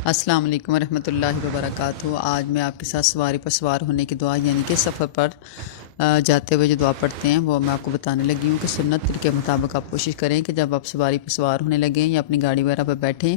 السلام علیکم ورحمۃ اللہ وبرکاتہ۔ آج میں آپ کے ساتھ سواری پر سوار ہونے کی دعا یعنی کہ سفر پر جاتے ہوئے جو دعا پڑھتے ہیں وہ میں آپ کو بتانے لگی ہوں کہ سنت کے مطابق آپ کوشش کریں کہ جب آپ سواری پر سوار ہونے لگیں یا اپنی گاڑی وغیرہ پر بیٹھیں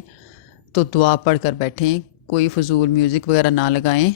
تو دعا پڑھ کر بیٹھیں، کوئی فضول میوزک وغیرہ نہ لگائیں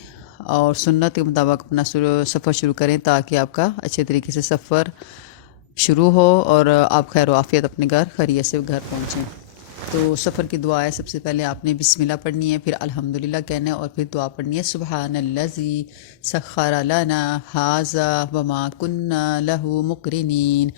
اور سنت کے مطابق اپنا سفر شروع کریں تاکہ آپ کا اچھے طریقے سے سفر شروع ہو اور آپ خیر و عافیت اپنے گھر خیریت سے گھر پہنچیں۔ تو سفر کی دعا ہے، سب سے پہلے آپ نے بسم اللہ پڑھنی ہے، پھر الحمدللہ کہنا ہے اور پھر دعا پڑھنی ہے سبحان الذی سخر لنا ھذا وما کنا لہ مقرنین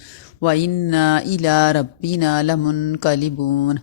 وإنا الی ربنا لمنقلبون،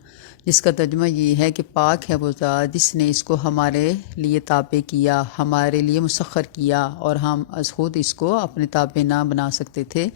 جس کا ترجمہ یہ ہے کہ پاک ہے وہ ذات جس نے اس کو ہمارے لیے تابع کیا، ہمارے لیے مسخر کیا اور ہم از خود اس کو اپنے تابع نہ بنا سکتے تھے،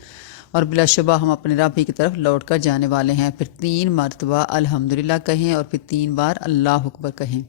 اور بلا شبہ ہم اپنے رب ہی کی طرف لوٹ کر جانے والے ہیں۔ پھر 3 مرتبہ الحمدللہ کہیں اور پھر 3 بار اللہ اکبر کہیں۔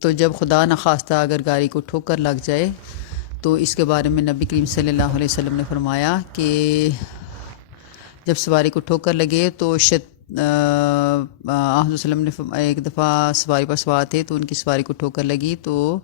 تو جب خدا نخواستہ اگر گاڑی کو ٹھوکر لگ جائے تو اس کے بارے میں نبی کریم صلی اللہ علیہ وسلم نے فرمایا کہ جب سواری کو ٹھوکر لگے تو آپ وسلم نے ایک دفعہ سواری پر سوار تھے تو ان کی سواری کو ٹھوکر لگی تو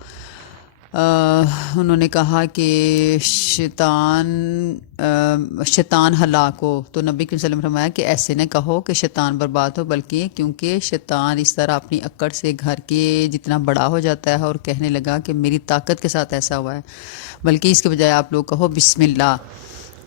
انہوں نے کہا کہ شیطان ہلاک ہو، تو نبی کریم صلی اللہ علیہ وسلم نے فرمایا کہ ایسے نہ کہو کہ شیطان برباد ہو، بلکہ کیونکہ شیطان اس طرح اپنی اکڑ سے گھر کے جتنا بڑا ہو جاتا ہے اور کہنے لگا کہ میری طاقت کے ساتھ ایسا ہوا ہے، بلکہ اس کے بجائے آپ لوگ کہو بسم اللہ۔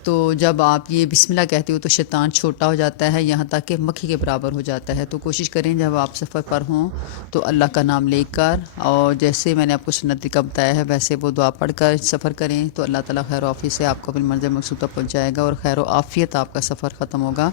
تو جب آپ یہ بسم اللہ کہتے ہو تو شیطان چھوٹا ہو جاتا ہے، یہاں تک کہ مکھی کے برابر ہو جاتا ہے۔ تو کوشش کریں جب آپ سفر پر ہوں تو اللہ کا نام لے کر اور جیسے میں نے آپ کو سنت طریقہ بتایا ہے ویسے وہ دعا پڑھ کر سفر کریں تو اللہ تعالیٰ خیر و عافیت سے آپ کو اپنی منزل مقصود تک پہنچائے گا اور خیر و عافیت آپ کا سفر ختم ہوگا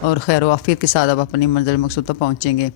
اور خیر و عافیت کے ساتھ آپ اپنی منزل مقصود تک پہنچیں گے۔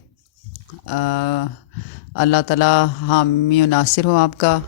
اللہ تعالیٰ حامی و ناصر ہو آپ کا،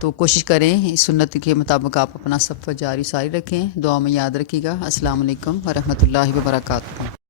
تو کوشش کریں اس سنت کے مطابق آپ اپنا سفر جاری ساری رکھیں۔ دعا میں یاد رکھیے گا۔ السلام علیکم ورحمۃ اللہ وبرکاتہ۔